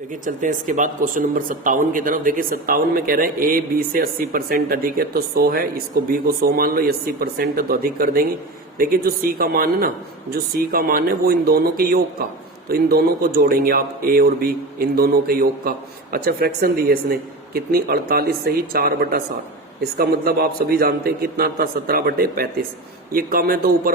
देखिए चलते हैं इसके बाद क्वेश्चन नंबर 57 की तरफ। देखिए 57 में कह रहे हैं ए बी से 80% अधिक है तो 100 है, इसको बी को 100 मान लो, ये 80% है तो अधिक कर देंगे। देखिए जो सी का मान है ना, जो सी का मान है वो इन दोनों के योग का, तो इन दोनों को जोड़ेंगे आप, ए और बी, इन दोनों के योग का। अच्छा फ्रैक्शन दी है इसने कितनी, 48 सही 4/60। इसका मतलब आप सभी जानते हैं कितना था, 17/35। ये कम है तो ऊपर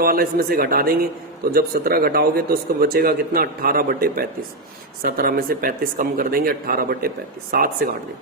वाला इसमें से घटा देंगे, तो जब 17 घटाओगे तो उसको बचेगा कितना, 18/35। 17 में से 35 कम कर देंगे, 18/35। 7 से काट देंगे,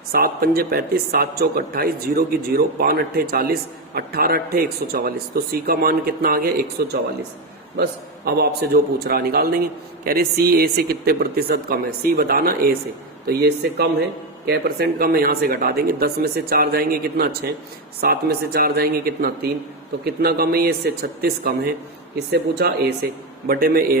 7 पंजे 35, 7 चौक 28, 0 की 0, 5 अट्ठे 40, 18 अट्ठे 144। तो सी का मान कितना आ गया, 144। बस अब आपसे जो पूछ रहा निकाल देंगे। कह रहे सी ए से कितने प्रतिशत कम है, सी बताना ए से, तो ये इससे कम है, क्या % कम है, यहाँ से घटा देंगे। 10 में से 4 जाएंगे कितना, 6, 7 में से 4 जाएंगे कितना, 3, तो कितना कम है, ये इससे 36 कम है। इससे पूछा ए से, बटे में ए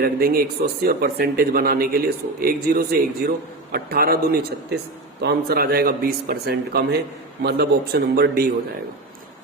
रख देंगे 180 और परसेंटेज बनाने के लिए 100, 1 0 से 1 0, 18 दूनी 36, तो आंसर आ जाएगा 20% कम है, मतलब ऑप्शन नंबर डी हो जाएगा।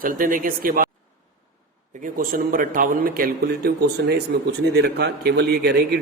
चलते हैं देखिए इसके बाद। देखिए क्वेश्चन नंबर 58 में कैलकुलेटिव क्वेश्चन है, इसमें कुछ नहीं दे रखा, केवल ये कह रहे हैं कि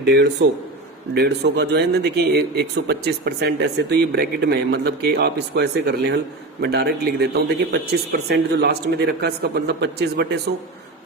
150 का जो है ना, देखिए 125% ऐसे, तो ये ब्रैकेट में है, मतलब कि आप इसको ऐसे कर लें हल, मैं डायरेक्ट लिख देता हूँ। देखिए 25% जो लास्ट में दे रखा है इसका मतलब 25/100,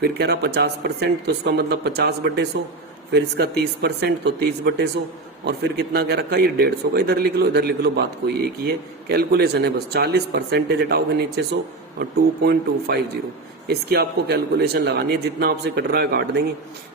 फिर कह रहा 50% तो इसका मतलब 50/100, फिर इसका 30% तो 30/100, और फिर कितना कह रखा है, ये 150 का। इधर लिख लो, इधर लिख लो, बात कोई एक ही है, कैलकुलेशन है बस। 40% हटाओगे नीचे 100 और 2.250, इसकी आपको कैलकुलेशन लगानी है। जितना आपसे कट रहा है काट देंगे,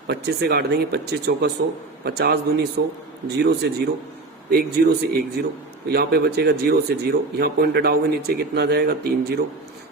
25 से काट देंगे, 25 चौका 100, 50 दूनी 100, 0 से 0, 1 0 से 1 0, तो यहाँ पे बचेगा 0 से 0, यहाँ पॉइंट हटाओगे नीचे कितना जाएगा, 3 0,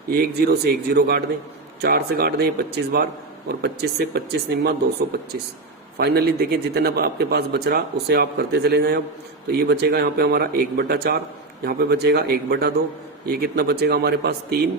ये 1 0 से 1 0 काट दें, 4 से काट दें 25 बार, और 25 से 25 निम्मा 225। फाइनली देखिए जितना आपके पास बच रहा उसे आप करते चले जाएं। अब तो ये बचेगा यहाँ पे हमारा 1/4, यहाँ पे बचेगा 1/2, ये कितना बचेगा हमारे पास 3,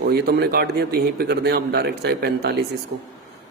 और ये तो हमने काट दिया, तो यहीं पे कर दें आप डायरेक्ट, चाहे 45 इसको,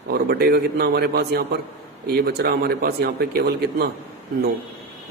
और बटेगा कितना हमारे पास यहाँ पर, ये बच रहा हमारे पास यहाँ पे केवल कितना, 9,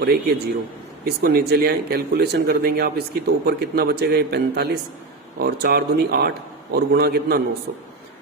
और एक ये 0, इसको नीचे ले आए, कैलकुलेशन कर देंगे आप इसकी, तो ऊपर कितना बचेगा, ये 45, और 4 दूनी 8, और गुणा कितना 900,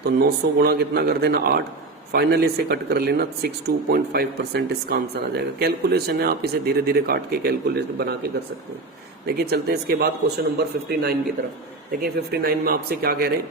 तो 900 गुणा कितना कर देना 8, फाइनली इसे कट कर लेना, 62.5% इसका आंसर आ जाएगा। कैलकुलेशन है, आप इसे धीरे धीरे काट के कैलकुलेट बना के कर सकते हैं। देखिए चलते हैं इसके बाद क्वेश्चन नंबर 59 की तरफ। देखिए 59 में आपसे क्या कह रहे हैं,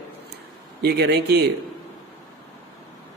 ये कह रहे हैं कि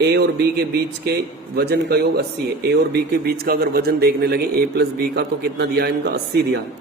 ए और बी के बीच के वजन का योग 80 है। ए और बी के बीच का अगर वजन देखने लगे, ए प्लस बी का, तो कितना दिया है इनका, 80 दिया है।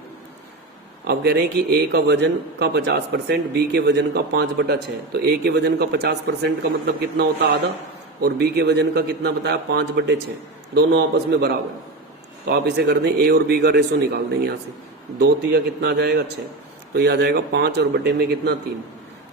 अब कह रहे हैं कि ए का वजन का 50%, बी के वजन का 5/6, तो ए के वजन का 50% का मतलब कितना होता है, आधा, और बी के वजन का कितना बताया, 5/6, दोनों आपस में बराबर। तो आप इसे कर दें, ए और बी का रेशो निकाल देंगे यहाँ से, 2 तिया कितना आ जाएगा, 6, तो ये आ जाएगा 5 और बटे में कितना, 3।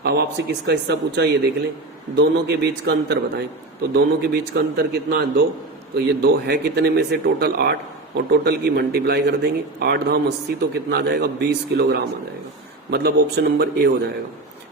अब आपसे किसका हिस्सा पूछा, ये देख लें, दोनों के बीच का अंतर बताएं, तो दोनों के बीच का अंतर कितना है, 2, तो ये 2 है कितने में से, टोटल 8, और टोटल की मल्टीप्लाई कर देंगे, 8 धाम 80, तो कितना आ जाएगा, 20 किलोग्राम आ जाएगा, मतलब ऑप्शन नंबर ए हो जाएगा।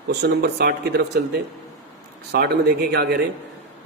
क्वेश्चन नंबर 60 की तरफ चलते हैं। 60 में देखें क्या कह रहे हैं,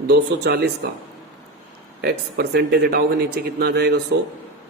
240 का x% हटाओगे नीचे कितना आ जाएगा, 100,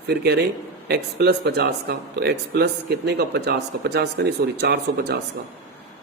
फिर कह रहे हैं x + 50 का, तो x प्लस कितने का, 50 का, 50 का नहीं सॉरी 450 का,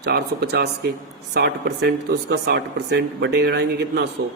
450 के 60%, तो इसका 60% बटे गिराएंगे कितना, 100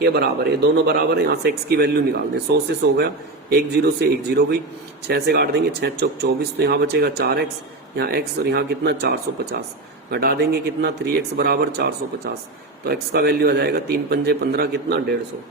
के बराबर है, दोनों बराबर है। यहाँ से x की वैल्यू निकाल दें, 100 से 100 गया, 1 0 से 1 0 गई, 6 से काट देंगे, 6 चौक 24, तो यहाँ बचेगा 4x, यहाँ x, और यहाँ कितना 450, घटा देंगे कितना, 3x बराबर 450, तो x का वैल्यू आ जाएगा 3 पंजे 15 कितना, 150।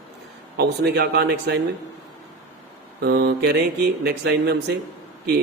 अब उसने क्या कहा नेक्स्ट लाइन में, कह रहे हैं कि नेक्स्ट लाइन में हमसे कि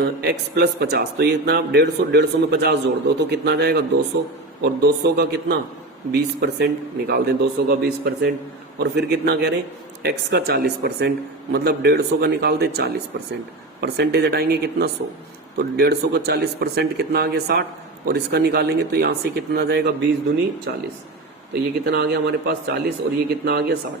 x + 50, तो ये इतना 150, 150 में 50 जोड़ दो तो कितना जाएगा, 200, और 200 का कितना 20% निकाल दें, 200 का 20%, और फिर कितना कह रहे हैं x का 40%, मतलब 150 का निकाल दें 40%, परसेंटेज हटाएंगे कितना 100, तो 150 का 40% कितना आ गया 60, और इसका निकालेंगे तो यहाँ से कितना जाएगा 20 दूनी 40, तो ये कितना आ गया हमारे पास 40, और ये कितना आ गया 60,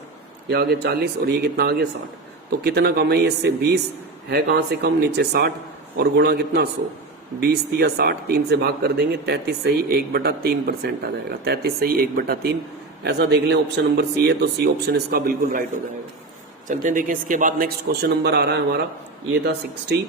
ये आ गया 40, और ये कितना आ गया 60, तो कितना कम है, इससे 20 है, कहाँ से कम, नीचे 60, और गुणा कितना 100, 20 या 60, 3 से भाग कर देंगे, 33 सही 1/3% आ जाएगा, 33 सही 1/3, ऐसा देख लें, ऑप्शन नंबर सी है, तो सी ऑप्शन इसका बिल्कुल राइट हो जाएगा। चलते हैं देखिए इसके बाद नेक्स्ट क्वेश्चन नंबर आ रहा है हमारा, ये था 60,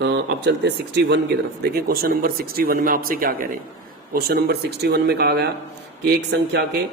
अब चलते हैं 61 की तरफ। देखिए क्वेश्चन नंबर 61 में आपसे क्या कह रहे हैं, क्वेश्चन नंबर 61 में कहा गया कि एक संख्या के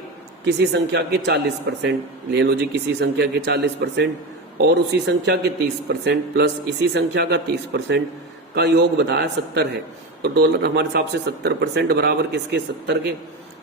किसी संख्या के 40%, ले लो जी किसी संख्या के 40%, और उसी संख्या के 30% प्लस इसी संख्या का 30% का योग बताया 70 है। तो डॉलर हमारे हिसाब से 70% बराबर किसके, 70 के।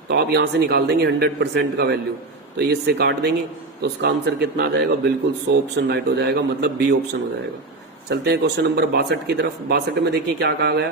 तो आप यहां से निकाल देंगे 100% का वैल्यू, तो ये इससे काट देंगे तो उसका आंसर कितना आ जाएगा, बिल्कुल 100 ऑप्शन राइट हो जाएगा, मतलब बी ऑप्शन हो जाएगा। चलते हैं क्वेश्चन नंबर 62 की तरफ। 62 में देखिए क्या कहा गया,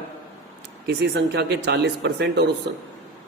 किसी संख्या के 40% और उस,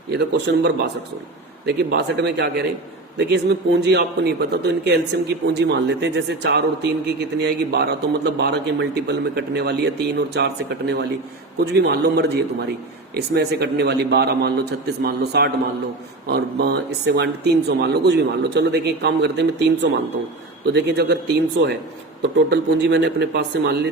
ये तो क्वेश्चन नंबर 62 सॉरी। देखिए 62 में क्या कह रहे हैं, देखिए इसमें पूंजी आपको नहीं पता तो इनके एलसीएम की पूंजी मान लेते हैं। जैसे 4 और 3 की कितनी आएगी, 12, तो मतलब 12 के मल्टीपल में कटने वाली है, 3 और 4 से कटने वाली, कुछ भी मान लो, मर्जी है तुम्हारी। इसमें ऐसे कटने वाली 12 मान लो, 36 मान लो, 60 मान लो, और इससे 300 मान लो, कुछ भी मान लो। चलो देखिए एक काम करते हैं, मैं 300 मानता हूँ। तो देखिए जो अगर 300 है तो टोटल पूंजी मैंने अपने पास से मान ली,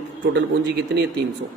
टोटल पूंजी कितनी है, 300।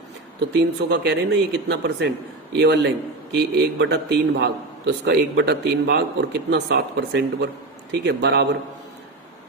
तो 300 का कह रहे हैं ना ये कितना परसेंट, ये वाला लाइन कि 1/3 भाग, तो इसका 1/3 भाग और कितना 7% पर, ठीक है, बराबर।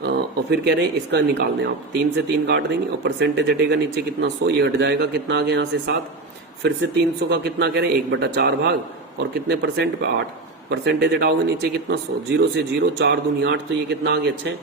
और फिर कह रहे हैं इसका निकाल दें आप, 3 से 3 काट देंगे और परसेंटेज हटेगा नीचे कितना 100, ये हट जाएगा, कितना आ गया यहाँ से 7। फिर से 300 का कितना कह रहे हैं, 1/4 भाग और कितने परसेंट पे, 8 परसेंटेज हटाओगे नीचे कितना 100, 0 से 0, 4 दूनी 8, तो ये कितना आ गया 6।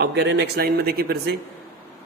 अब कह रहे हैं नेक्स्ट लाइन में देखिए फिर से,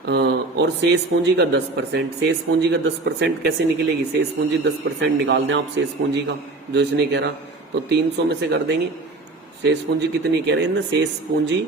और शेष पूंजी का 10%, शेष पूंजी का 10% कैसे निकलेगी, शेष पूंजी 10% निकाल दें आप शेष पूंजी का, जो इसने कह रहा। तो 300 में से कर देंगे, शेष पूंजी कितनी कह रहे हैं ना, शेष पूंजी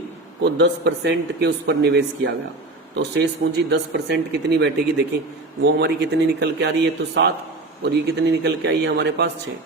को 10% के उस पर निवेश किया गया, तो शेष पूंजी 10% कितनी बैठेगी, देखें वो हमारी कितनी निकल के आ रही है, तो 7, और ये कितनी निकल के आई है हमारे पास 6।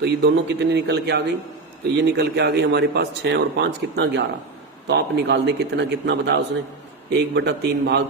तो ये दोनों कितनी निकल के आ गई, तो ये निकल के आ गई हमारे पास 6 और 5 कितना 11। तो आप निकाल दें कितना कितना बताया उसने, 1/3 भाग,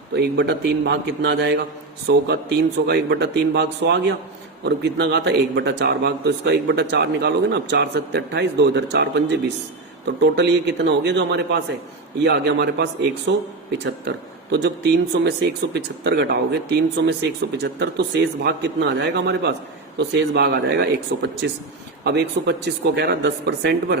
तो 1/3 भाग कितना आ जाएगा 100 का, 300 का 1/3 भाग 100 आ गया, और कितना कहा था 1/4 भाग, तो इसका 1/4 निकालोगे ना, 4 7 28, 2 इधर 4 पंजे 20, तो टोटल ये कितना हो गया जो हमारे पास है, ये आ गया हमारे पास 175। तो जब 300 में से 175 घटाओगे, 300 में से 175, तो शेष भाग कितना आ जाएगा हमारे पास, तो शेष भाग आ जाएगा 125। अब 125 को कह रहा 10% पर,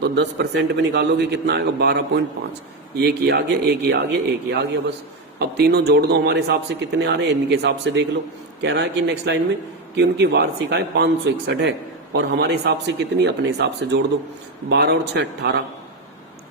तो 10% पे निकालोगे कितना आएगा 12.5, एक ही आ गया, एक ही आ गया, एक ही आ गया, बस। अब तीनों जोड़ दो, हमारे हिसाब से कितने आ रहे हैं, इनके हिसाब से देख लो। कह रहा है कि नेक्स्ट लाइन में कि उनकी वार्षिक आय 561 है, और हमारे हिसाब से कितनी, अपने हिसाब से जोड़ दो, 12 और 6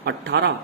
18,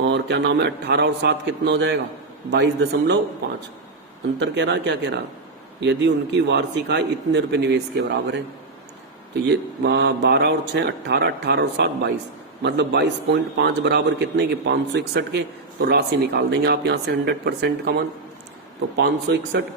और क्या नाम है 18 और 7 कितना हो जाएगा 22.5। अंतर कह रहा है, क्या कह रहा, यदि उनकी वार्षिक आय इतने रुपए निवेश के बराबर है, तो ये 12 और 6 18, 18 और 7 22, मतलब 22.5 बराबर कितने के 561 के। तो राशि निकाल देंगे आप यहाँ से 100% का मान, तो 561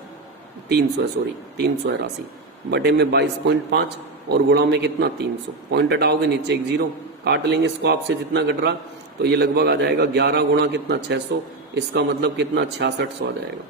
300 है, सॉरी 300 है राशि, बटे में 22.5 और गुणा में कितना 300, पॉइंट हटाओगे नीचे एक 0, काट लेंगे इसको आपसे जितना घट रहा, तो ये लगभग आ जाएगा 11 गुणा कितना 600, इसका मतलब कितना 6600 आ जाएगा।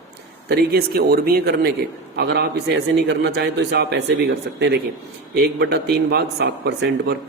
तरीके इसके और भी हैं करने के, अगर आप इसे ऐसे नहीं करना चाहें तो इसे आप ऐसे भी कर सकते हैं। देखिए 1/3 भाग 7% पर,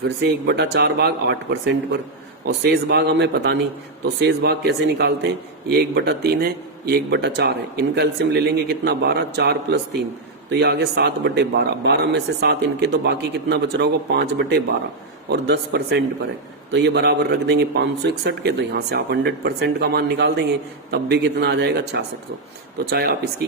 फिर से 1/4 भाग 8% पर, और शेष भाग हमें पता नहीं, तो शेष भाग कैसे निकालते हैं, ये 1/3 है, ये 1/4 है, इनका एलसीएम ले लेंगे कितना 12, 4 + 3, तो ये आगे 7/12, 12 में से 7 इनके, तो बाकी कितना बच रहा होगा 5/12, और 10% पर है, तो ये बराबर रख देंगे 561 के, तो यहाँ से आप 100% का मान निकाल देंगे, तब भी कितना आ जाएगा 6600। तो चाहे आप इसकी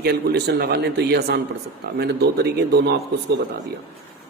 कैलकुलेशन लगा लें तो ये आसान पड़ सकता है। मैंने 2 तरीके, दोनों आपको उसको बता दिया।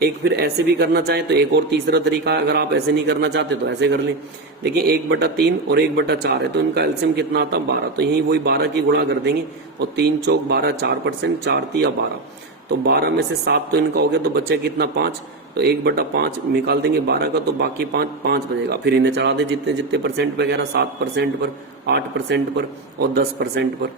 एक फिर ऐसे भी करना चाहें तो एक और तीसरा तरीका, अगर आप ऐसे नहीं करना चाहते तो ऐसे कर लें। देखिए 1/3 और 1/4 है, तो इनका एलसीएम कितना आता है 12, तो यही वही 12 की गुणा कर देंगे, और 3 चौक 12, 4%, 4 3 12, तो 12 में से 7 तो इनका हो गया, तो बचे कितना 5, तो 1/5 निकाल देंगे 12 का, तो बाकी 5 बचेगा। फिर इन्हें चढ़ा दे जितने जितने परसेंट वगैरह, 7% पर, 8% पर और 10% पर,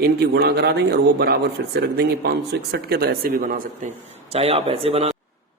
इनकी गुणा करा देंगे और वो बराबर फिर से रख देंगे 561 के। तो ऐसे भी बना सकते हैं, चाहे आप ऐसे बना।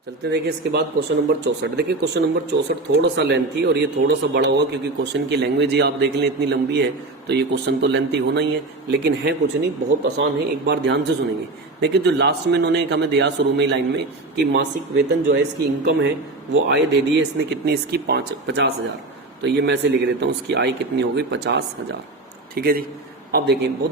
चलते देखिए इसके बाद क्वेश्चन नंबर 64। देखिए क्वेश्चन नंबर 64 थोड़ा सा लेंथी और ये थोड़ा सा बड़ा होगा, क्योंकि क्वेश्चन की लैंग्वेज ही आप देख लें इतनी लंबी है, तो ये क्वेश्चन तो लेंथी होना ही है, लेकिन है कुछ नहीं, बहुत आसान है, एक बार ध्यान से सुनेंगे। देखिए जो लास्ट में इन्होंने एक हमें दिया शुरू में लाइन में कि मासिक वेतन जो है इसकी इनकम है वो आय दे दी है इसने, कितनी इसकी 50,000, तो ये मैं ऐसे लिख देता हूँ, उसकी आय कितनी हो गई 50,000। ठीक है जी। अब देखिए बहुत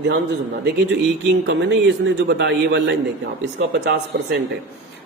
ध्यान से सुनना, देखिए जो ई की इनकम है ना, ये इसने जो बताया ये वाली लाइन देखें आप, इसका 50% है,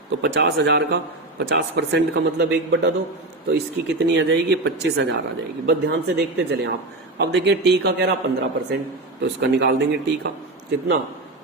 तो 50,000 का 50% का मतलब 1/2, तो इसकी कितनी आ जाएगी 25,000 आ जाएगी। बस ध्यान से देखते चले आप। अब देखिए टी का कह रहा 15%, तो इसका निकाल देंगे टी का कितना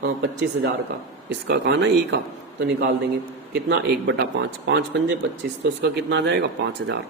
25,000 का, इसका कहा ना ई का, तो निकाल देंगे कितना 1/5, 5 पंजे 25, तो इसका कितना आ जाएगा 5,000।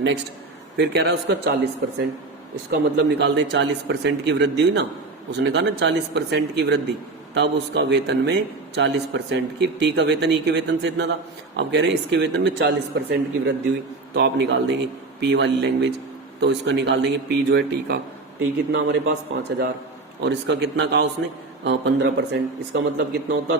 नेक्स्ट फिर कह रहा है उसका 40%, इसका मतलब निकाल दें 40% की वृद्धि हुई ना, उसने कहा ना 40% की वृद्धि, तब उसका वेतन में 40% की, टी का वेतन ई के वेतन से इतना था, अब कह रहे हैं इसके वेतन में 40% की वृद्धि हुई, तो आप निकाल देंगे पी वाली लैंग्वेज, तो इसका निकाल देंगे पी जो है टी का, टी कितना हमारे पास 5000 और इसका कितना कहा उसने 15%, इसका मतलब कितना होता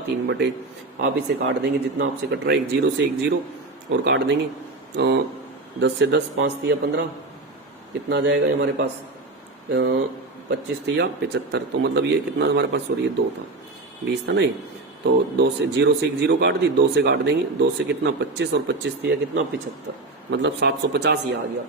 3/, आप इसे काट देंगे जितना आपसे कट रहा है, 1 0 से 1 0 और काट देंगे 10 से 10, 5 तिया 15, कितना आ जाएगा हमारे पास 25 तिया 75, तो मतलब ये कितना हमारे पास, सॉरी ये 2 था, 20 था नहीं, तो 2 से 0 से 1 0 काट दी, 2 से काट देंगे, 2 से कितना 25 और 25 तिया कितना 75, मतलब 750 ही आ गया।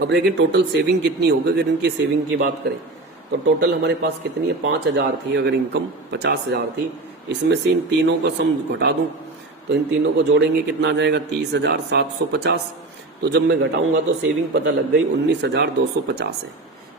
अब देखिए टोटल सेविंग कितनी होगी, अगर इनकी सेविंग की बात करें तो टोटल हमारे पास कितनी है, 5000 थी अगर इनकम, 50,000 थी, इसमें से इन तीनों का सम घटा दूं तो इन तीनों को जोड़ेंगे कितना आ जाएगा 30,750, तो जब मैं घटाऊंगा तो सेविंग पता लग गई 19,250 है।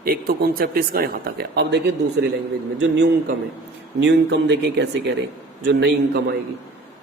एक तो कॉन्सेप्ट इसका यहाँ तक है। अब देखिए दूसरी लैंग्वेज में जो न्यू इनकम है, न्यू इनकम देखिए कैसे कह रहे हैं, जो नई इनकम आएगी,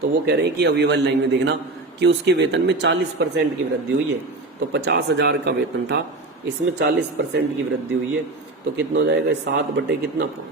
तो वो कह रहे हैं कि अभी वाली लाइन में देखना कि उसके वेतन में 40% की वृद्धि हुई है, तो 50,000 का वेतन था, इसमें 40% की वृद्धि हुई है, तो कितना हो जाएगा 7/5,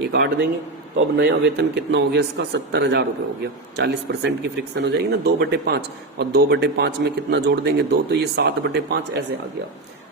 ये काट देंगे, तो अब नया वेतन कितना हो गया इसका 70,000 रुपये हो गया, 40% की फ्रिक्शन हो जाएगी ना 2/5, और 2/5 में कितना जोड़ देंगे 2, तो ये 7/5 ऐसे आ गया।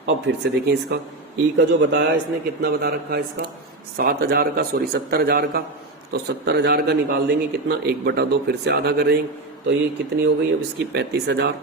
अब फिर से देखें इसका ई का जो बताया इसने कितना बता रखा है इसका 70,000 का, तो 70,000 का निकाल देंगे कितना 1/2, फिर से आधा करेंगे तो ये कितनी हो गई अब इसकी 35,000,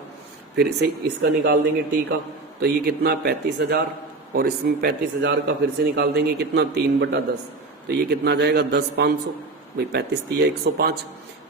फिर से इसका निकाल देंगे टी का, तो ये कितना 35,000 और इसमें 35,000 का फिर से निकाल देंगे कितना 3/10, तो ये कितना जाएगा 10,500, भाई 35 तिया 105,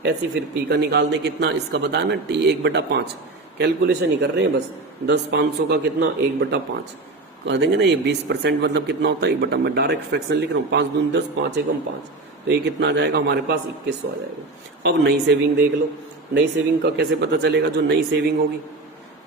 ऐसे फिर पी का निकाल दें कितना, इसका बताया ना टी 1/5, कैलकुलेशन ही कर रहे हैं बस, 10,500 का कितना 1/5 कर देंगे ना, ये 20% मतलब कितना होता है 1/, मैं डायरेक्ट फ्रैक्शन लिख रहा हूँ, 5 दूनी 10, 5 एकम 5, तो ये कितना आ जाएगा हमारे पास 2100 आ जाएगा। अब नई सेविंग देख लो, नई सेविंग का कैसे पता चलेगा, जो नई सेविंग होगी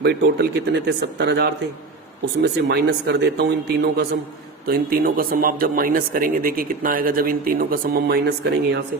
भाई टोटल कितने थे 70,000 थे, उसमें से माइनस कर देता हूँ इन तीनों का सम, तो इन तीनों का सम आप जब माइनस करेंगे देखिए कितना आएगा, जब इन तीनों का सम हम माइनस करेंगे यहाँ से,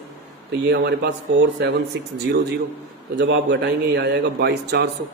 तो ये हमारे पास 47600, तो जब आप घटाएंगे ये आ जाएगा 22,400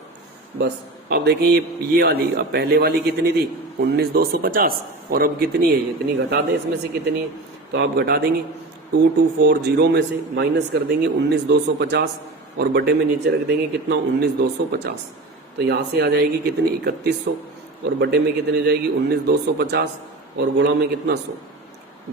बस। अब देखें ये वाली अब पहले वाली कितनी थी 19,250 और अब कितनी है, ये इतनी घटा दें इसमें से कितनी है, तो आप घटा देंगे 2240 में से माइनस कर देंगे 19,250 और बटे में नीचे रख देंगे कितना 19,250, तो यहाँ से आ जाएगी कितनी 3100 और बटे में कितनी जाएगी 19,250 और गुणा में कितना 100,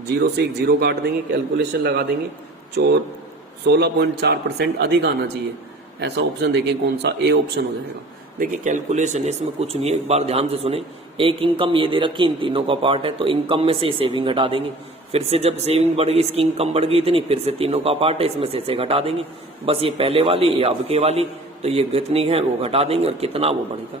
0 से 1 0 काट देंगे, कैलकुलेशन लगा देंगे, 16.4% अधिक आना चाहिए, ऐसा ऑप्शन देखें कौन सा, ए ऑप्शन हो जाएगा। देखिए कैलकुलेशन है इसमें कुछ नहीं है, एक बार ध्यान से सुने, एक इनकम ये दे रखी इन तीनों का पार्ट है, तो इनकम में से सेविंग घटा देंगे, फिर से जब सेविंग बढ़ गई इसकी इनकम बढ़ गई इतनी, फिर से तीनों का पार्ट है इसमें से घटा देंगे, बस ये पहले वाली ये अब के वाली, तो ये कितनी है वो घटा देंगे और कितना वो बढ़ेगा,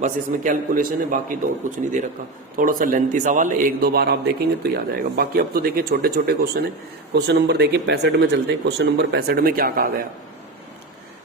बस इसमें कैलकुलेशन है, बाकी तो और कुछ नहीं दे रखा। थोड़ा सा लेंथी सवाल है, 1-2 बार आप देखेंगे तो याद आएगा। बाकी अब तो देखिए छोटे छोटे क्वेश्चन है। क्वेश्चन नंबर देखिए 65 में चलते हैं। क्वेश्चन नंबर 65 में क्या कहा गया,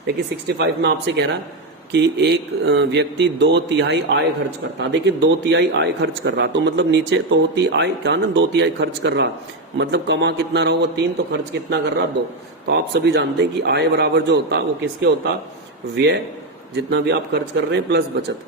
देखिए 65 में आपसे कह रहा है कि एक व्यक्ति 2/3 आय खर्च करता, देखिए 2/3 आय खर्च कर रहा, तो मतलब नीचे तो होती आय क्या ना 2/3 खर्च कर रहा, मतलब कमा कितना रहा होगा 3, तो खर्च कितना कर रहा 2। तो आप सभी जानते हैं कि आय बराबर जो होता वो किसके होता, व्यय जितना भी आप खर्च कर रहे हैं प्लस बचत।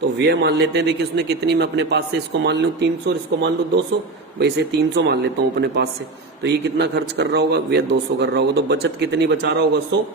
तो व्यय मान लेते हैं, देखिए उसने कितनी, मैं अपने पास से इसको मान लूँ 300 और इसको मान लूँ 200, वैसे 300 मान लेता हूँ अपने पास से, तो ये कितना खर्च कर रहा होगा, व्यय 200 कर रहा होगा, तो बचत कितनी बचा रहा होगा 100।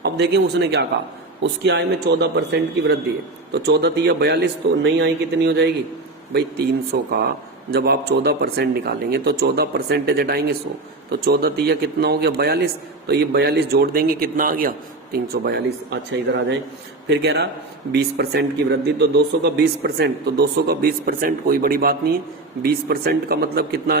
अब देखिए उसने क्या कहा, उसकी आय में 14% की वृद्धि है, तो 14 × 42, तो नई आय कितनी हो जाएगी भाई 300 का जब आप 14% निकालेंगे तो 14% हटाएंगे 100, तो 14 कितना हो गया 42, तो ये 42 जोड़ देंगे कितना आ गया 342। अच्छा इधर आ जाए, फिर कह रहा 20% की वृद्धि, तो 200 का 20%, तो 200 का 20% कोई बड़ी बात नहीं है, 20% का मतलब कितना आ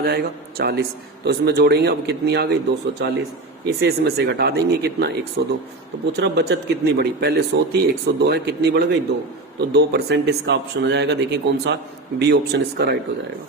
जाएगा 40, तो इसमें जोड़ेंगे अब कितनी आ गई 240, इसे इसमें से घटा देंगे कितना 102। तो पूछ रहा बचत कितनी बढ़ी, पहले 100 थी 102 है, कितनी बढ़ गई 2, तो 2% इसका ऑप्शन हो जाएगा। देखिए कौन सा, बी ऑप्शन इसका राइट हो जाएगा।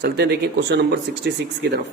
चलते हैं देखिए क्वेश्चन नंबर 66 की तरफ।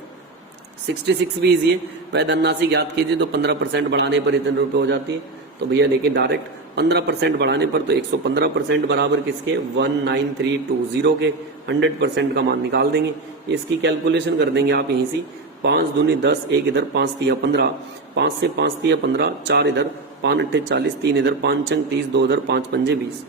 66 भी इजी है, वह धनराशि ज्ञात कीजिए तो 15% बढ़ाने पर इतने रुपए हो जाती है। तो भैया देखिए डायरेक्ट 15% बढ़ाने पर तो 115% बराबर किसके 19320 के 100% का मान निकाल देंगे। इसकी कैलकुलेशन कर देंगे आप यहीं से, 5 दूनी 10, 1 इधर 5 तिया 15, 5 से 5 तिया 15, 4 इधर 5 अट्ठे 40, 3 इधर 5 अंक 30, 2 इधर 5 पंजे 20,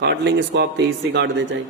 काट लेंगे इसको आप 23 से काट दे चाहे,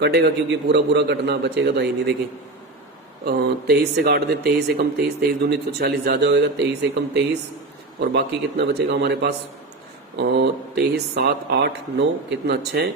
कटेगा क्योंकि पूरा पूरा कटना, बचेगा तो ही नहीं। देखें 23 से काट दे, 23 एकम 23, 23 दूनी तो 46 ज्यादा होएगा, 23 एकम 23 और बाकी कितना बचेगा हमारे पास 23 7 8 9 कितना 6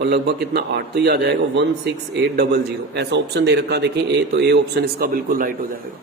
और लगभग कितना 8, तो ये आ जाएगा 16800। ऐसा ऑप्शन दे रखा देखें ए, तो ए ऑप्शन इसका बिल्कुल राइट हो जाएगा।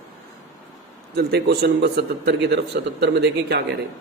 चलते क्वेश्चन नंबर 77 की तरफ। 77 में देखें क्या कह रहे हैं,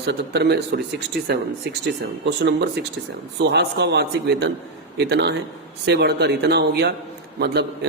77 में सॉरी 67 क्वेश्चन नंबर 67। सुहास का वार्षिक वेतन इतना है से बढ़कर इतना हो गया, मतलब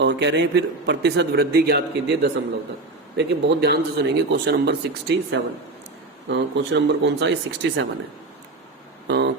और कह रहे हैं फिर प्रतिशत वृद्धि ज्ञात कीजिए दशमलव तक। देखिए बहुत ध्यान से सुनेंगे, क्वेश्चन नंबर 67, क्वेश्चन नंबर कौन सा है 67 है।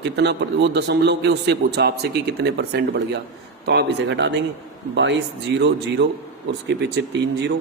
कितना वो दशमलव के उससे पूछा आपसे कि कितने परसेंट बढ़ गया, तो आप इसे घटा देंगे 2200 और उसके पीछे 3 0,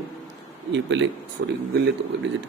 ये पहले सॉरी गलत हो गए डिजिट,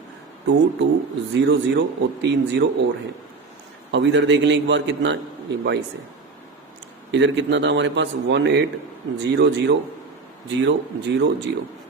2200 और 3 0 और है। अब इधर देख लें एक बार कितना, ये 22 है, इधर कितना था हमारे पास 1800000,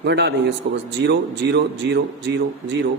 घटा देंगे इसको बस 00000,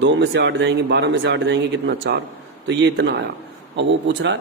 2 में से 8 जाएंगे, 12 में से 8 जाएंगे कितना 4, तो ये इतना आया। अब वो पूछ रहा है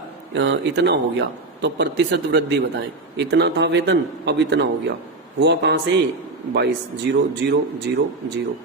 इतना हो गया तो प्रतिशत वृद्धि बताएं। इतना था वेतन, अब इतना हो गया, हुआ कहां से 22,000,000,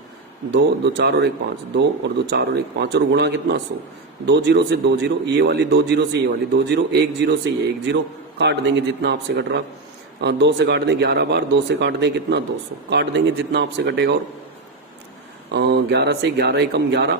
2 2 4 और 1 5, 2 और 2 4 और 1 5 और गुणा कितना 100, 2 0 से 2 0, ये वाली 2 0 से ये वाली 2 0, 1 0 से ये 1 0, काट देंगे जितना आपसे कट रहा, 2 से काट दें 11 बार, 2 से काट दें कितना 200, काट देंगे जितना आपसे कटेगा, और 11 से 11 एकम 11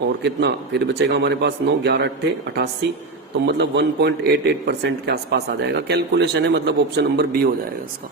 और कितना फिर बचेगा हमारे पास 9, 11 अट्ठे 88, तो मतलब 1.88% के आसपास आ जाएगा। कैलकुलेशन है, मतलब ऑप्शन नंबर बी हो जाएगा इसका।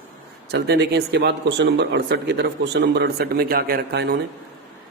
चलते हैं देखें इसके बाद क्वेश्चन नंबर 68 की तरफ। क्वेश्चन नंबर 68 में क्या कह रखा है इन्होंने,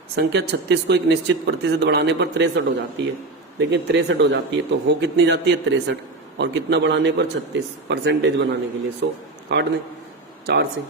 संख्या 36 को एक निश्चित प्रतिशत बढ़ाने पर 63 हो जाती है। देखिए 63 हो जाती है तो हो कितनी जाती है 63, और कितना बढ़ाने पर 36, परसेंटेज बनाने के लिए 100, काट दें 4 से,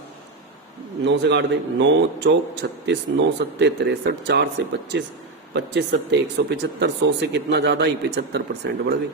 9 से काट दें, 9 चौक 36, 9 सत्ते 63, 4 से 25, 25 सत्ते 175, 100 से कितना ज्यादा ही 75% बढ़ गई।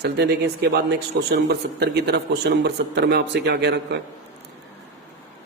चलते हैं देखें इसके बाद नेक्स्ट क्वेश्चन नंबर 70 की तरफ। क्वेश्चन नंबर 70 में आपसे क्या कह रखा है,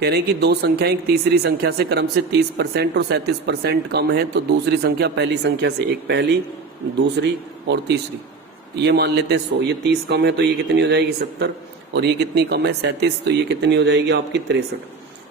कह रहे हैं कि दो संख्याएं एक तीसरी संख्या से क्रम से 30% और 37% कम है, तो दूसरी संख्या पहली संख्या से, एक पहली दूसरी और तीसरी, ये मान लेते हैं 100, ये 30 कम है तो ये कितनी हो जाएगी 70, और ये कितनी कम है 37, तो ये कितनी हो जाएगी आपकी 63।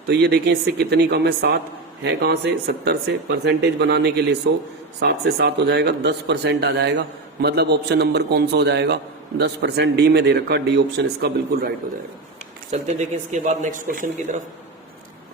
तो ये देखें इससे कितनी कम है 7 है, कहां से 70 से, परसेंटेज बनाने के लिए 100, 7 से 7 हो जाएगा 10% आ जाएगा, मतलब ऑप्शन नंबर कौन सा हो जाएगा 10%, डी में दे रखा, डी ऑप्शन इसका बिल्कुल राइट हो जाएगा। चलते देखें इसके बाद नेक्स्ट क्वेश्चन की तरफ।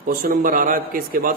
क्वेश्चन नंबर आ रहा है आपके इसके बाद,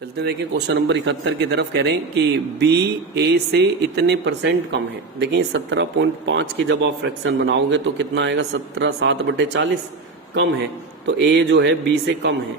चलते देखिए क्वेश्चन नंबर 71 की तरफ। कह रहे हैं कि बी ए से इतने % कम है। देखिए 17.5 की जब आप फ्रैक्शन बनाओगे तो कितना आएगा 17 7/40 कम है, तो ए जो है बी से कम है।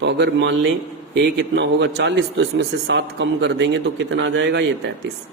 तो अगर मान लें ए कितना होगा 40, तो इसमें से 7 कम कर देंगे तो कितना आ जाएगा ये 33।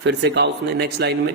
फिर से कहा उसने नेक्स्ट लाइन में।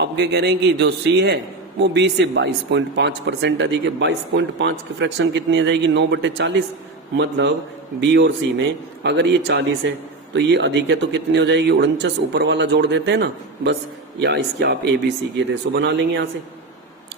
अब क्या कह रहे हैं कि जो सी है वो बी से 22.5% अधिक है। 22.5 की फ्रैक्शन कितनी आ जाएगी 9/40, मतलब बी और सी में अगर ये 40 है तो ये अधिक है, तो कितनी हो जाएगी 49, ऊपर वाला जोड़ देते हैं ना बस, या इसकी आप ए बी सी के रेशो बना लेंगे, यहाँ से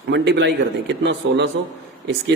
मल्टीप्लाई कर दें कितना 1600, इसकी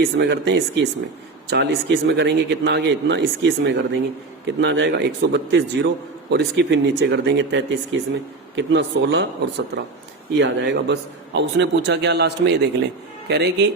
इसमें करते हैं, इसकी इसमें 40 की इसमें करेंगे कितना आ गया इतना, इसकी इसमें कर देंगे कितना आ जाएगा 132 जीरो, और इसकी फिर नीचे कर देंगे 33 की इसमें कितना 16 और 17, ये आ जाएगा बस। अब उसने पूछा क्या लास्ट में, ये देख लें, कह रहे कि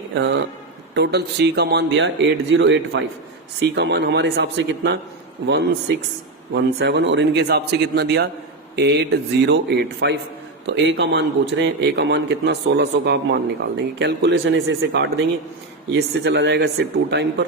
टोटल सी का मान दिया 8085, सी का मान हमारे हिसाब से कितना 1617, और इनके हिसाब से कितना दिया 8085, तो ए का मान पूछ रहे हैं, ए का मान कितना 1600 का आप मान निकाल देंगे। कैलकुलेशन इसे काट देंगे, ये इससे चला जाएगा इससे 2 टाइम पर,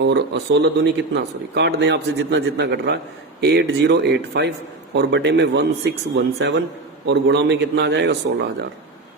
और 16 दूनी कितना सॉरी काट दें आपसे जितना जितना कट रहा है 8085 और बटे में 1617 और गुणा में कितना आ जाएगा 16000,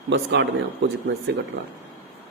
बस काट दें आपको जितना इससे कट रहा है।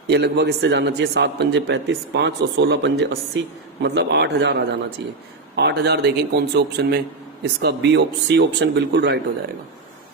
ये लगभग इससे जाना चाहिए 7 पंजे 35, 5 और 16 पंजे 80, मतलब 8000 आ जाना चाहिए। 8000 देखें कौन से ऑप्शन में, इसका बी सी ऑप्शन बिल्कुल राइट हो जाएगा।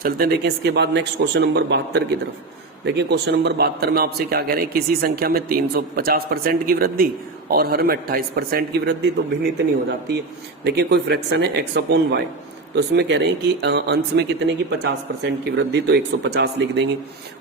चलते हैं देखें इसके बाद नेक्स्ट क्वेश्चन नंबर 72 की तरफ। देखिए क्वेश्चन नंबर 72 में आपसे क्या कह रहे हैं, किसी संख्या में 350% की वृद्धि और हर में 28% की वृद्धि तो भिन्न इतनी हो जाती है। देखिए कोई फ्रैक्शन है x/y, तो इसमें कह रहे हैं कि अंश में कितने की 50% की वृद्धि, तो 150 लिख देंगे,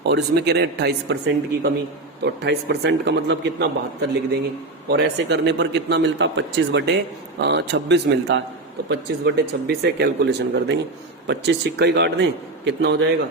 और इसमें कह रहे हैं 28% की कमी, तो 28% का मतलब कितना 72 लिख देंगे, और ऐसे करने पर कितना मिलता 25/26 मिलता है, तो 25/26 से कैलकुलेशन कर देंगे, 25 सिक्का ही काट दें कितना हो जाएगा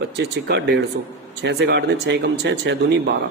25 सिक्का 150, 6 से काट दें, 6 कम 6, 6 दूनी 12,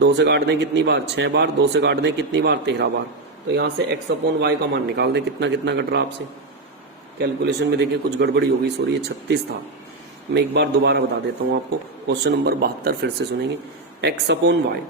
2 से काट दें कितनी बार, 6 बार, 2 से काट दें कितनी बार, 13 बार। तो यहाँ से x अपॉन वाई का मान निकाल दें, कितना कितना कट रहा आपसे। कैलकुलेशन में देखिए कुछ गड़बड़ी हो गई, सॉरी, ये 36 था। मैं एक बार दोबारा बता देता हूँ आपको, क्वेश्चन नंबर 72 फिर से सुनेंगे। x अपॉन वाई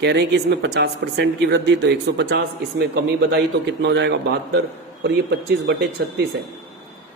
कह रहे हैं कि इसमें 50% की वृद्धि तो 150, इसमें कमी बताई तो कितना हो जाएगा 72, और ये 25/36 है।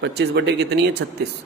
25 कितनी है 36,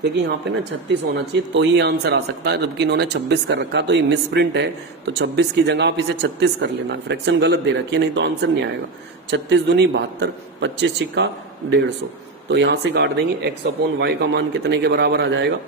क्योंकि यहाँ पे ना 36 होना चाहिए तो ही आंसर आ सकता है, जबकि इन्होंने 26 कर रखा, तो ये मिस प्रिंट है। तो 26 की जगह आप इसे 36 कर लेना, फ्रैक्शन गलत दे रखी है, नहीं तो आंसर नहीं आएगा। 36 दूनी 72, 25 छिक्का 150। तो यहाँ से काट देंगे, x अपॉन वाई का मान कितने के बराबर आ जाएगा,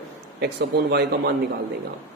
x अपॉन वाई का मान निकाल देंगे आप।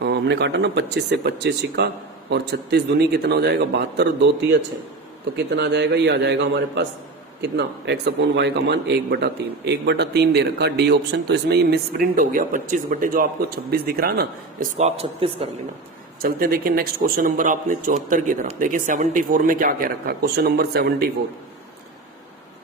हमने काटा ना 25 से 25 छिक्का, और 36 दूनी कितना हो जाएगा 72, 2 3 6, तो कितना आ जाएगा, ये आ जाएगा हमारे पास कितना, x अपॉन वाई का मान 1/3, 1/3 दे रखा डी ऑप्शन। तो इसमें ये मिस प्रिंट हो गया, 25 बटे जो आपको 26 दिख रहा है ना, इसको आप 36 कर लेना। चलते देखिए नेक्स्ट क्वेश्चन नंबर आपने 74 की तरफ। देखिए 74 में क्या कह रखा है, क्वेश्चन नंबर 74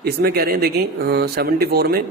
इसमें कह रहे हैं, देखिए 74 में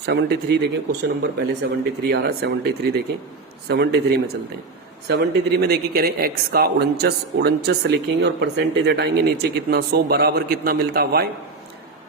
73 देखें, क्वेश्चन नंबर पहले 73 आ रहा है, 73 देखें, 73 में चलते हैं। 73 में देखिए कह रहे हैं x का 49 लिखेंगे और परसेंटेज हटाएंगे, नीचे कितना 100 बराबर कितना मिलता है y।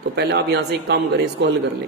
तो पहले आप यहाँ से एक काम करें, इसको हल कर लें,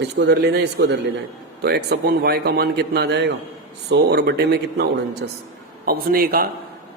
इसको इधर ले जाए, इसको इधर ले जाए, तो x अपॉन वाई का मान कितना आ जाएगा 100 और बटे में कितना 49। अब उसने ये कहा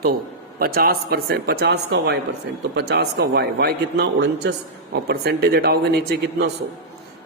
तो 50%, 50 का y परसेंट, तो 50 का y कितना 49, और परसेंटेज हटाओगे नीचे कितना 100।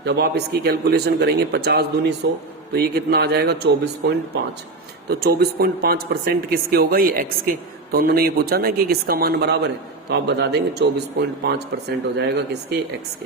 जब आप इसकी कैलकुलेशन करेंगे 50 दूनी 100, तो ये कितना आ जाएगा 24.5। तो 24.5% किसके होगा, ये x के। तो उन्होंने ये पूछा ना कि किसका मान बराबर है, तो आप बता देंगे 24.5% हो जाएगा किसके, x के।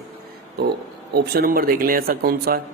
तो ऑप्शन नंबर देख लें ऐसा कौन सा है,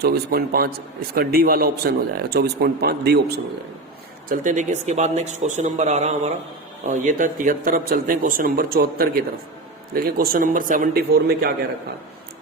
24.5, इसका डी वाला ऑप्शन हो जाएगा, 24.5 डी ऑप्शन हो जाएगा। चलते हैं देखिए इसके बाद नेक्स्ट क्वेश्चन नंबर आ रहा हमारा, ये था 73। अब चलते हैं क्वेश्चन नंबर 74 की तरफ। देखिए क्वेश्चन नंबर 74 में क्या कह रखा है,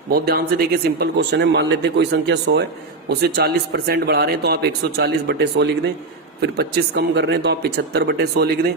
बहुत ध्यान से देखिए, सिंपल क्वेश्चन है। मान लेते हैं कोई संख्या 100 है, उसे 40% बढ़ा रहे हैं तो आप 140/100 लिख दें, फिर 25 कम कर रहे हैं तो आप 75/100 लिख दें,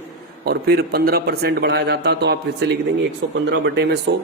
और फिर 15% बढ़ाया जाता तो आप फिर से लिख देंगे 115/100,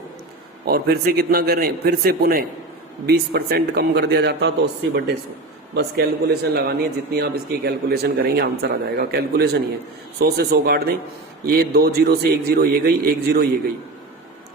और फिर से कितना कर रहे हैं, फिर से पुनः 20% कम कर दिया जाता तो 80/100। बस कैलकुलेशन लगानी है, जितनी आप इसकी कैलकुलेशन करेंगे आंसर आ जाएगा। कैलकुलेशन ही है, 100 से 100 काट दें, ये 2 0 से 1 0 ये गई, 1 0 ये गई,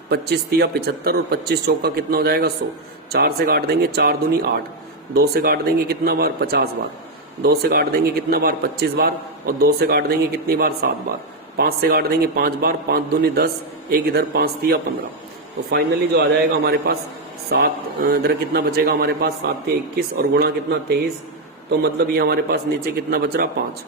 25 दिया 75, और 25 चौका कितना हो जाएगा 100। 4 से काट देंगे, 4 दूनी 8, 2 से काट देंगे कितना बार 50 बार, 2 से काट देंगे कितना बार 25 बार, और 2 से काट देंगे कितनी बार 7 बार, 5 से काट देंगे 5 बार, 5 दूनी 10, एक इधर 5 दिया 15। तो फाइनली जो आ जाएगा हमारे पास 7, इधर कितना बचेगा हमारे पास 7 × 21 और गुणा कितना 23, तो मतलब ये हमारे पास नीचे कितना बच रहा 5,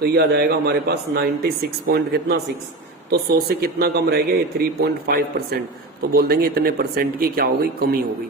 तो ये आ जाएगा हमारे पास 96 पॉइंट कितना 6। तो 100 से कितना कम रह गया, ये 3.5%। तो बोल देंगे इतने परसेंट की क्या हो गई, कमी हो गई।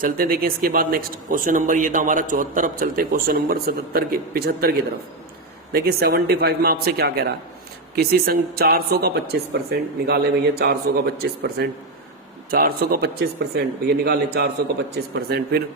चलते देखिए इसके बाद नेक्स्ट क्वेश्चन नंबर, ये था हमारा 74। अब चलते क्वेश्चन नंबर 75 की तरफ। देखिए 75 में आपसे क्या कह रहा है, किसी संख्या 400 का 25% निकाले भैया, 400 का 25%, 400 का 25% भैया निकाले, 400 का 25%। फिर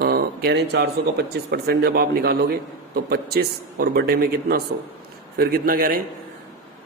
कह रहे हैं 400 का 25% जब आप निकालोगे तो 25 और बटे में कितना 100, फिर कितना कह रहे हैं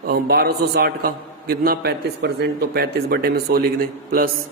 1260 का कितना 35%, तो 35 बटे में 100 लिख दें, प्लस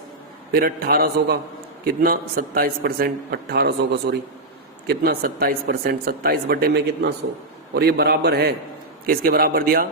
फिर 1800 का कितना 27%, 1800 का सॉरी कितना 27%, 27 बटे में कितना 100, और ये बराबर है किसके बराबर दिया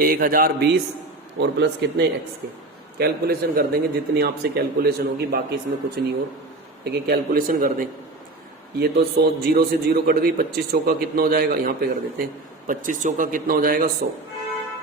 1020 और प्लस कितने x के। कैलकुलेशन कर देंगे जितनी आपसे कैलकुलेशन होगी, बाकी इसमें कुछ नहीं हो। देखिए कैलकुलेशन कर दें, ये तो 100 0 से 0 कट गई, 25 चौका कितना हो जाएगा, यहाँ पे कर देते हैं 25 चौका कितना हो जाएगा 100,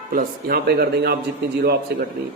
प्लस यहाँ पे कर देंगे आप जितनी 0 आपसे कट रही है।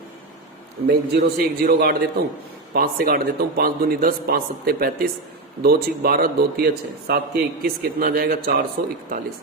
मैं 1 0 से 1 0 काट देता हूँ, 5 से काट देता हूँ, 5 दूनी 10, 5 सत्ते 35, 2 6 12, 2 3 6, 7 21 कितना जाएगा 441।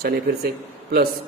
चलिए फिर से प्लस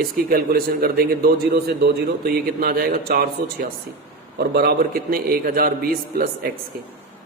इसकी कैलकुलेशन कर देंगे, 2 0 से 2 0, तो ये कितना आ जाएगा 486, और बराबर कितने 1020 प्लस x के।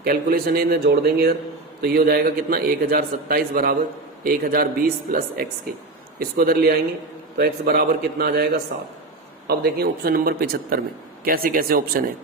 कैलकुलेशन इन्हें जोड़ देंगे इधर, तो ये हो जाएगा कितना 1027 बराबर 1020 प्लस x के। इसको इधर ले आएंगे तो x बराबर कितना आ जाएगा 7। अब देखिए ऑप्शन नंबर 75 में कैसे कैसे ऑप्शन है,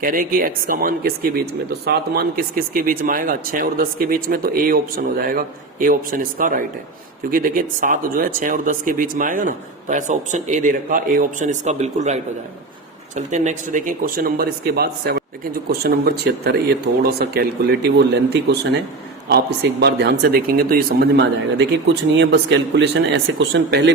कह रहे हैं कि x का मान किसके बीच में, तो 7 मान किस किस के बीच में आएगा, 6 और 10 के बीच में, तो ए ऑप्शन हो जाएगा, ए ऑप्शन इसका राइट है। क्योंकि देखिए 7 जो है 6 और 10 के बीच में आएगा ना, तो ऐसा ऑप्शन ए दे रखा, ए ऑप्शन इसका बिल्कुल राइट हो जाएगा। चलते हैं नेक्स्ट देखिए क्वेश्चन नंबर इसके बाद 7। देखिए जो क्वेश्चन नंबर 76 है, ये थोड़ा सा कैलकुलेटिव और लेंथी क्वेश्चन है, आप इसे एक बार ध्यान से देखेंगे तो ये समझ में आ जाएगा। देखिए कुछ नहीं है, बस कैलकुलेशन, ऐसे क्वेश्चन पहले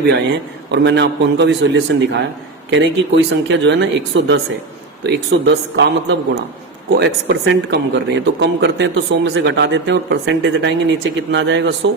भी आए हैं और मैंने आपको उनका भी सॉल्यूशन दिखाया। कह रहे हैं कि कोई संख्या जो है ना 110 है, तो 110 का मतलब गुणा को x% कम कर रहे हैं, तो कम करते हैं तो 100 में से घटा देते हैं और परसेंटेज हटाएंगे, नीचे कितना आ जाएगा 100।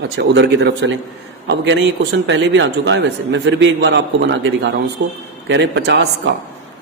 अच्छा उधर की तरफ चलें। अब कह रहे हैं ये क्वेश्चन पहले भी आ चुका है, वैसे मैं फिर भी एक बार आपको बना के दिखा रहा हूँ उसको। कह रहे हैं 50 का,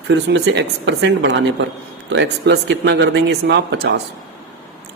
फिर उसमें से x% बढ़ाने पर तो x प्लस कितना कर देंगे इसमें आप 50,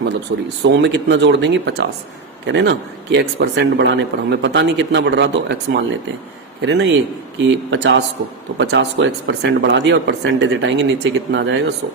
मतलब सॉरी 100 में कितना जोड़ देंगे 50। कह रहे हैं ना कि x% बढ़ाने पर हमें पता नहीं कितना बढ़ रहा तो x मान लेते हैं। कह रहे हैं ना ये कि 50 को, तो 50 को x% बढ़ा दिया और परसेंटेज हटाएंगे, नीचे कितना आ जाएगा 100।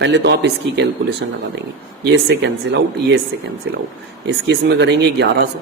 पहले तो आप इसकी कैलकुलेशन लगा देंगे, ये इससे कैंसिल आउट, ये इससे कैंसिल आउट। इसकी इसमें करेंगे 1100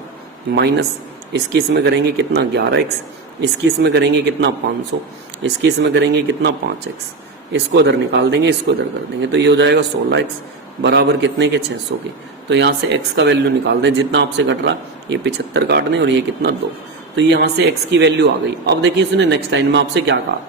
माइनस इसकी इसमें करेंगे कितना 11x, इसकी इसमें करेंगे कितना 500, इसकी इसमें करेंगे कितना 5x। इसको इधर निकाल देंगे, इसको इधर कर देंगे, तो ये हो जाएगा 16x बराबर कितने के 600 के। तो यहाँ से x का वैल्यू निकाल दें, जितना आपसे घट रहा ये 75 काट दें और ये कितना 2, तो यहाँ से x की वैल्यू आ गई। अब देखिए उसने नेक्स्ट लाइन में आपसे क्या कहा,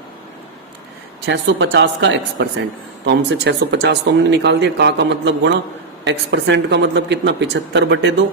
650 का x%, तो हमसे 650 तो हमने निकाल दिया, का मतलब गुणा x% का मतलब कितना 75/2,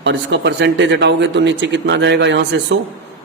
और इसका परसेंटेज हटाओगे तो नीचे कितना जाएगा यहाँ से 100।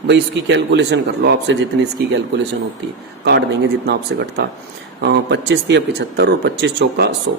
भाई इसकी कैलकुलेशन कर लो, आपसे जितनी इसकी कैलकुलेशन होती है काट देंगे जितना आपसे घटता है। 25 या 75 और 25 चौका 100,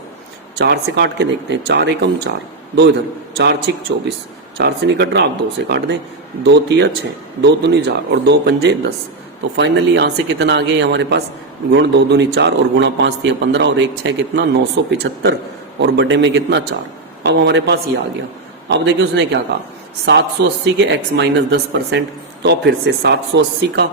4 से काट के देखते हैं, 4 एकम 4, 2 इधर, 4 छिक 24, 4 से नहीं कट रहा, आप 2 से काट दें, 2 तिया 6, 2 दूनी 4 और 2 पंजे 10। तो फाइनली यहाँ से कितना आ गया हमारे पास, गुण 2 दूनी 4 और गुणा 5 तिया 15 और 1 6 कितना 975 और बटे में कितना 4। अब हमारे पास ये आ गया। अब देखिए उसने क्या कहा, 780 के x माइनस 10%, तो फिर से 780 का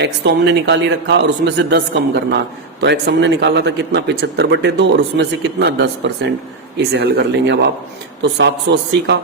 x तो हमने निकाल ही रखा और उसमें से 10 कम करना है, तो x हमने निकाला था कितना 75/2 और उसमें से कितना 10%। इसे हल कर लेंगे अब आप, तो 780 का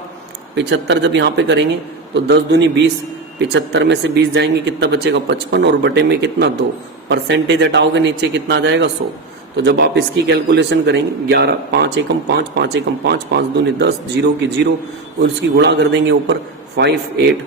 75 जब यहाँ पे करेंगे तो 10 दूनी 20, 75 में से 20 जाएंगे कितना बचेगा 55 और बटे में कितना 2, परसेंटेज हटाओगे नीचे कितना आ जाएगा 100। तो जब आप इसकी कैलकुलेशन करेंगे 11 5 एकम 5 5 एकम 5 5 दूनी 10 0 की 0 और उसकी गुणा कर देंगे ऊपर 5 8,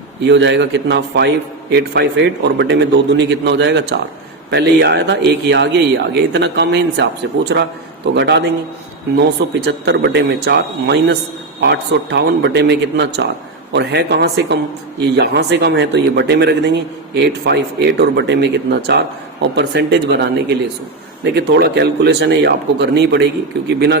ये हो जाएगा कितना 5858 और बटे में 2 दूनी कितना हो जाएगा 4। पहले ये आया था, एक ये आ गया, ये आ गया, इतना कम है इनसे आपसे पूछ रहा, तो घटा देंगे 975 बटे में 4 माइनस 858 बटे में कितना 4, और है कहाँ से कम, ये यहाँ से कम है तो ये बटे में रख देंगे 858 और बटे में कितना 4 और परसेंटेज बनाने के लिए 100। देखिए थोड़ा कैलकुलेशन है, ये आपको करनी ही पड़ेगी क्योंकि बिना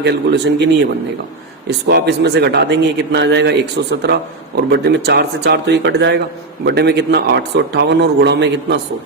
कैलकुलेशन की नहीं है बनने का। इसको आप इसमें से घटा देंगे, कितना आ जाएगा 117 और बटे में 4 से 4 तो ये कट जाएगा, बटे में कितना 858 और गुणा में कितना 100।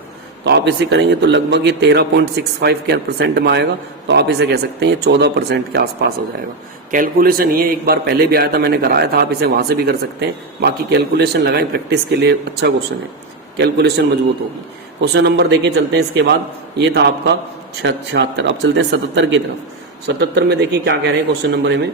तो आप इसे करेंगे तो लगभग ये 13.65 के % में आएगा, तो आप इसे कह सकते हैं ये 14% के आसपास हो जाएगा। कैलकुलेशन ये एक बार पहले भी आया था, मैंने कराया था, आप इसे वहां से भी कर सकते हैं। बाकी कैलकुलेशन लगाएं, प्रैक्टिस के लिए अच्छा क्वेश्चन है, कैलकुलेशन मजबूत होगी। क्वेश्चन नंबर देखे चलते हैं, इसके बाद ये था आपका 76। अब चलते हैं 77 की तरफ। 77 में देखिए क्या कह रहे हैं क्वेश्चन नंबर में,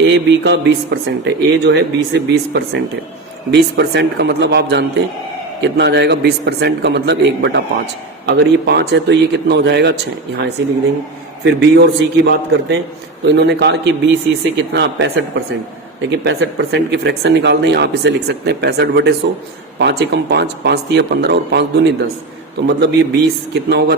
ए बी का 20% है, ए जो है बी से 20% है। 20% का मतलब आप जानते हैं कितना आ जाएगा, 20% का मतलब 1/5। अगर ये 5 है तो ये कितना हो जाएगा 6, यहाँ ऐसे लिख देंगे। फिर बी और सी की बात करते हैं, तो इन्होंने कहा कि बी सी से कितना 65%, देखिए 65% की फ्रैक्शन निकाल दें, आप इसे लिख सकते हैं 65/100, 5 एकम 5, 5 तिया 15 और 5 दूनी 10, तो मतलब ये 20 कितना होगा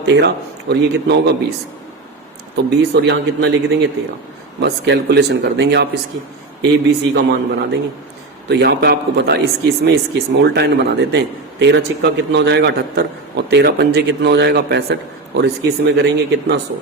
13 और ये कितना होगा 20, तो 20 और यहाँ कितना लिख देंगे 13। बस कैलकुलेशन कर देंगे आप इसकी, ए बी सी का मान बना देंगे। तो यहाँ पे आपको पता इसकी इसमें उल्टा इन बना देते हैं, 13 छिक्का कितना हो जाएगा 78 और 13 पंजे कितना हो जाएगा 65 और इसकी इसमें करेंगे कितना 100।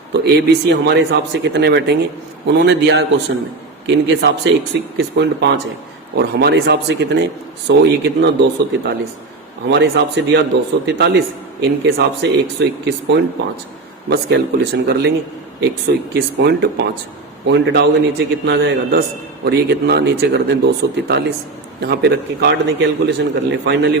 तो ए बी सी हमारे हिसाब से कितने बैठेंगे, उन्होंने दिया है क्वेश्चन में कि इनके हिसाब से 121.5 है और हमारे हिसाब से कितने 100, ये कितना 243, हमारे हिसाब से दिया 243, इनके हिसाब से 121.5। बस कैलकुलेशन कर लेंगे 121.5, पॉइंट डालोगे नीचे कितना आ जाएगा 10 और ये कितना नीचे कर दें 243, यहाँ पे रख के काट दें, कैलकुलेशन कर लें, फाइनली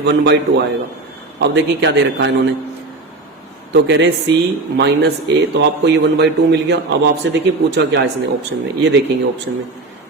1/2 आएगा। अब देखिए क्या दे रखा है इन्होंने, तो कह रहे हैं सी माइनस ए, तो आपको ये 1/2 मिल गया। अब आपसे देखिए पूछा क्या इसने ऑप्शन में, ये देखेंगे ऑप्शन में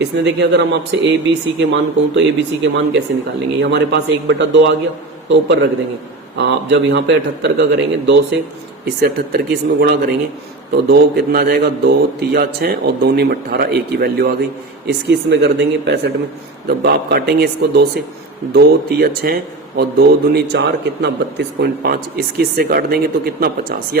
इसने देखिए अगर हम आपसे ए बी सी के मान कहूँ तो ए बी सी के मान कैसे निकालेंगे, ये हमारे पास 1/2 आ गया तो ऊपर रख देंगे। आप जब यहाँ पे 78 का करेंगे 2 से इससे 78 की इसमें गुणा करेंगे तो 2 कितना आ जाएगा 2 तिया 6 और 2 नीम 18, एक ही वैल्यू आ गई। इसकी इसमें कर देंगे 65 में, जब आप काटेंगे इसको 2 से, 2 तिया 6 और 2 दूनी 4 कितना 32.5, इसकी इससे काट देंगे तो कितना 50। ये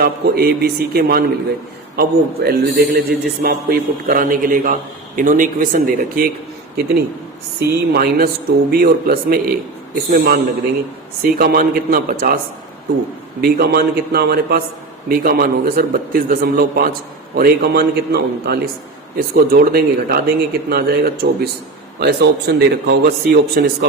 आपको ए बी सी के मान मिल गए। अब वो वैल्यू देख लीजिए जिसमें आपको ये पुट कराने के लिए कहा, इन्होंने इक्वेशन दे रखी है एक, कितनी c माइनस 2b और प्लस में a, इसमें मान रख देंगे। c का मान कितना 50, 2, b का मान कितना हमारे पास, b का मान हो गया सर 32.5 और a का मान कितना 39, इसको जोड़ देंगे घटा देंगे कितना आ जाएगा 24, और ऐसा ऑप्शन दे रखा होगा, सी ऑप्शन इसका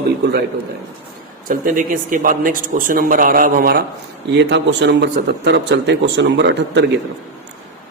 बिल्कुल राइट हो जाएगा। चलते हैं देखिए इसके बाद नेक्स्ट क्वेश्चन नंबर आ रहा है अब हमारा, ये था क्वेश्चन नंबर 77। अब चलते हैं क्वेश्चन नंबर 78 की तरफ।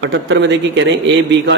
78 में देखिए कह रहे हैं ए बी का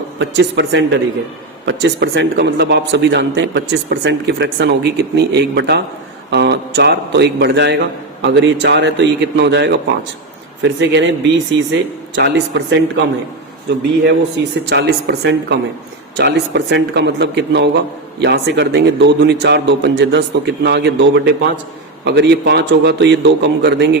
25% अधिक है। 25% का मतलब आप सभी जानते हैं 25% की फ्रैक्शन होगी कितनी, 1/4, तो 1 बढ़ जाएगा, अगर ये 4 है तो ये कितना हो जाएगा 5। फिर से कह रहे हैं बी सी से 40% कम है, जो बी है वो सी से 40% कम है। 40% का मतलब कितना होगा, यहां से कर देंगे 2 दूनी 4, 2 पंजे 10, तो कितना आ गया 2/5। अगर ये 5 होगा तो ये 2 कम कर देंगे,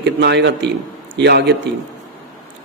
कितना आएगा 3, ये आ गया 3।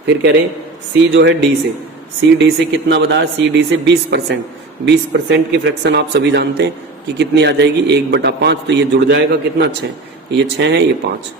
फिर कह रहे हैं सी जो है डी से, सी डी से कितना बताया, सी डी से 20%। 20% की फ्रैक्शन आप सभी जानते हैं कि कितनी आ जाएगी 1/5, तो ये जुड़ जाएगा कितना 6, ये 6 है ये 5।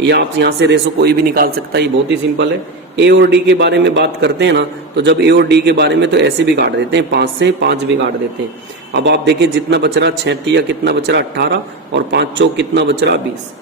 ये आप यहाँ से रेशो कोई भी निकाल सकता है, ये बहुत ही सिंपल है। ए और डी के बारे में बात करते हैं ना, तो जब ए और डी के बारे में तो ऐसे भी काट देते हैं, 5 से 5 भी काट देते हैं। अब आप देखिए जितना बच रहा 6 तिया कितना बच रहा 18 और 5 चौक कितना बच रहा 20।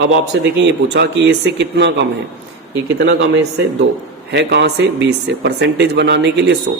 अब आपसे देखिए ये पूछा कि इससे कितना कम है, ये कितना कम है इससे 2 है, कहाँ से 20 से। परसेंटेज बनाने के लिए 100,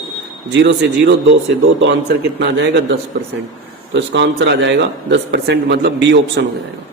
0 से 0, 2 से 2, तो आंसर कितना आ जाएगा 10%। तो इसका आंसर आ जाएगा 10%, मतलब बी ऑप्शन हो जाएगा।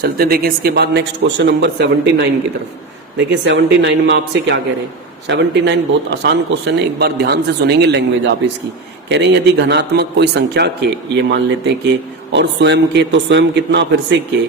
चलते देखिए इसके बाद नेक्स्ट क्वेश्चन नंबर 79 की तरफ। देखिए 79 में आपसे क्या कह रहे हैं, 79 बहुत आसान क्वेश्चन है, एक बार ध्यान से सुनेंगे लैंग्वेज आप इसकी। कह रहे हैं यदि घनात्मक कोई संख्या के, ये मान लेते हैं के, और स्वयं के, तो स्वयं कितना, फिर से के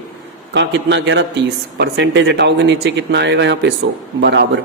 का कितना कह रहा 30, परसेंटेज हटाओगे नीचे कितना आएगा यहाँ पे 100 बराबर।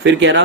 फिर कह रहा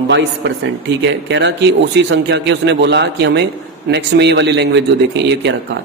22%, ठीक है। कह रहा कि उसी संख्या के, उसने बोला कि हमें नेक्स्ट में ये वाली लैंग्वेज जो देखें, ये क्या रखा है,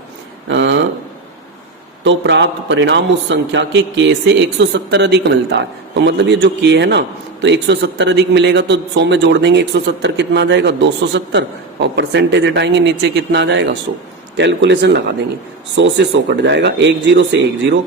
तो प्राप्त परिणाम उस संख्या के k से 170 अधिक मिलता है। तो मतलब ये जो k है ना, तो 170 अधिक मिलेगा, तो 100 में जोड़ देंगे 170 कितना आ जाएगा 270, और परसेंटेज हटाएंगे नीचे कितना आ जाएगा 100। कैलकुलेशन लगा देंगे, 100 से 100 कट जाएगा, 1 0 से 1 0,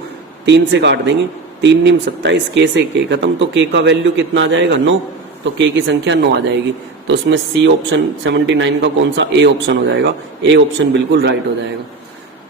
3 से काट देंगे, 3 निम 27, k से k खत्म, तो k का वैल्यू कितना आ जाएगा 9, तो k की संख्या 9 आ जाएगी। तो उसमें सी ऑप्शन 79 का कौन सा, ए ऑप्शन हो जाएगा, ए ऑप्शन बिल्कुल राइट हो जाएगा।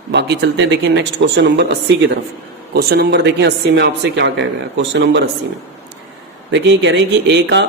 बाकी चलते हैं देखिए नेक्स्ट क्वेश्चन नंबर 80 की तरफ। क्वेश्चन नंबर देखिए 80 में आपसे क्या कहा गया, क्वेश्चन नंबर 80 में देखिए कह रहे हैं कि a का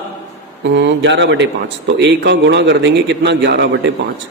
11/5, तो a का गुणा कर देंगे कितना 11/5।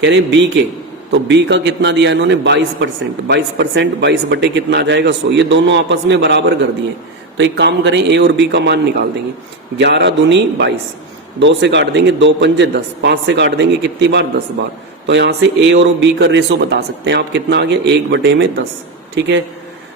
कह रहे हैं b के, तो b का कितना दिया इन्होंने 22%, 22% 22 बटे कितना आ जाएगा 100, ये दोनों आपस में बराबर कर दिए। तो एक काम करें a और b का मान निकाल देंगे, 11 दूनी 22, 2 से काट देंगे 2 पंजे 10, 5 से काट देंगे कितनी बार 10 बार। तो यहाँ से a और b का रेशो बता सकते हैं आप, कितना आ गया 1/10, ठीक है।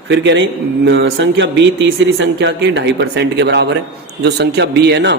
फिर कह रहे हैं संख्या b तीसरी संख्या के 2.5% के बराबर है। जो संख्या b है ना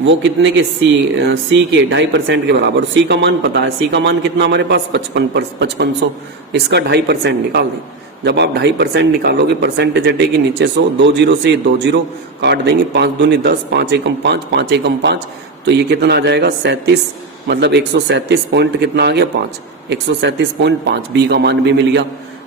वो कितने के, c के 2.5% के बराबर। c का मान पता है, c का मान कितना हमारे पास 5500, इसका 2.5% निकाल दें। जब आप 2.5% निकालोगे परसेंटेज हटेगी नीचे 100, 2 0 से 2 0 काट देंगे, 5 दूनी 10, 5 एकम 5, 5 एकम 5, तो ये कितना आ जाएगा 37, मतलब 137 पॉइंट कितना आ गया 5, 137.5। बी का मान भी मिल गया।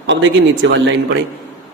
अब देखिए नीचे वाली लाइन पढ़े,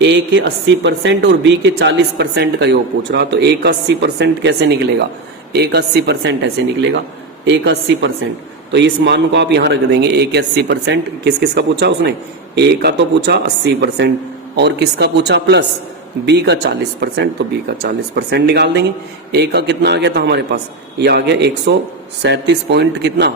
ए के 80% और बी के 40% का योग पूछ रहा, तो ए का 80% कैसे निकलेगा, ए का 80% ऐसे निकलेगा, ए का 80%, तो इस मान को आप यहाँ रख देंगे। ए के 80% किस किस का पूछा उसने, ए का तो पूछा 80% और किसका पूछा प्लस बी का 40%, तो बी का 40% निकाल देंगे। ए का कितना आ गया था हमारे पास, ये आ गया 137 पॉइंट कितना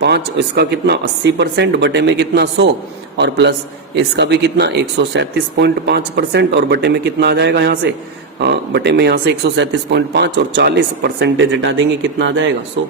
5, इसका कितना 80% बटे में कितना 100, और प्लस इसका भी कितना 137.5% और बटे में कितना आ जाएगा यहाँ से, बटे में यहाँ से 137.5 और 40% हटा देंगे कितना आ जाएगा 100।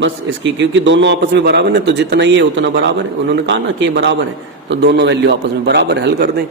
बस इसकी, क्योंकि दोनों आपस में बराबर है, तो जितना ये उतना बराबर है, उन्होंने कहा ना कि बराबर है, तो दोनों वैल्यू आपस में बराबर, हल कर दें।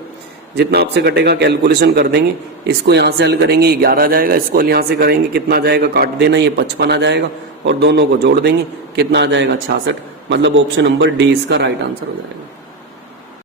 जितना आपसे कटेगा कैलकुलेशन कर देंगे, इसको यहाँ से हल करेंगे ये 11 आ जाएगा, इसको यहाँ से करेंगे कितना आ जाएगा, काट देना ये 55 आ जाएगा, और दोनों को जोड़ देंगे कितना आ जाएगा 66, मतलब ऑप्शन नंबर डी इसका राइट आंसर हो जाएगा।